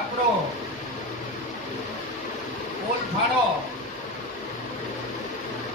આપણો કુલ ફાળો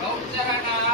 ગૌચરાના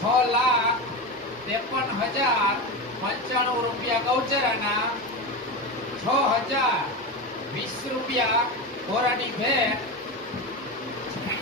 6,53,095 રૂપિયા ગૌચરાના, 6,020 રૂપિયા કોરાની ભેટ,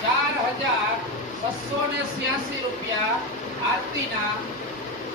4,686 રૂપિયા આરતીના,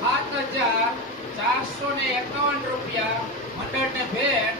7,451 રૂપિયા મંડળને ભેટ.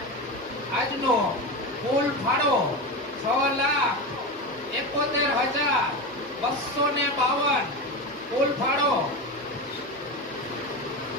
આજનો કુલ ફાળો 6,71,252 કુલ ફાળો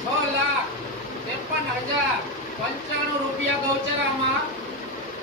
6,53,095 રૂપિયા ગૌચરામાં,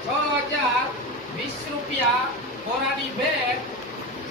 6,020 રૂપિયા કોરાની ભેટ,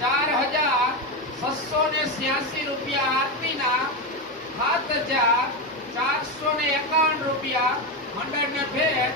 4,686 રૂપિયા આરતીના, 7,451 રૂપિયા મંડળને ભેટ.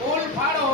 કુલ ફાળો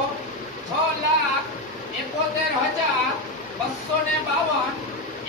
6,71,252.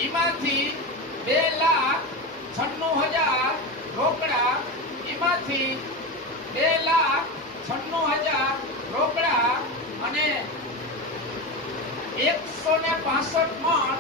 એમાંથી 2,96,000 રોકડા, એમાંથી 2,96,000 રોકડા અને 165 મણ